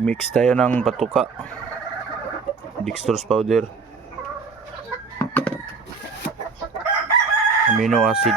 Mag-mix tayo ng patuka, dextrose powder, amino acid,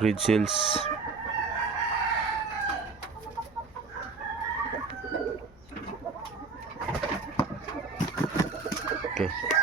red cells, okay.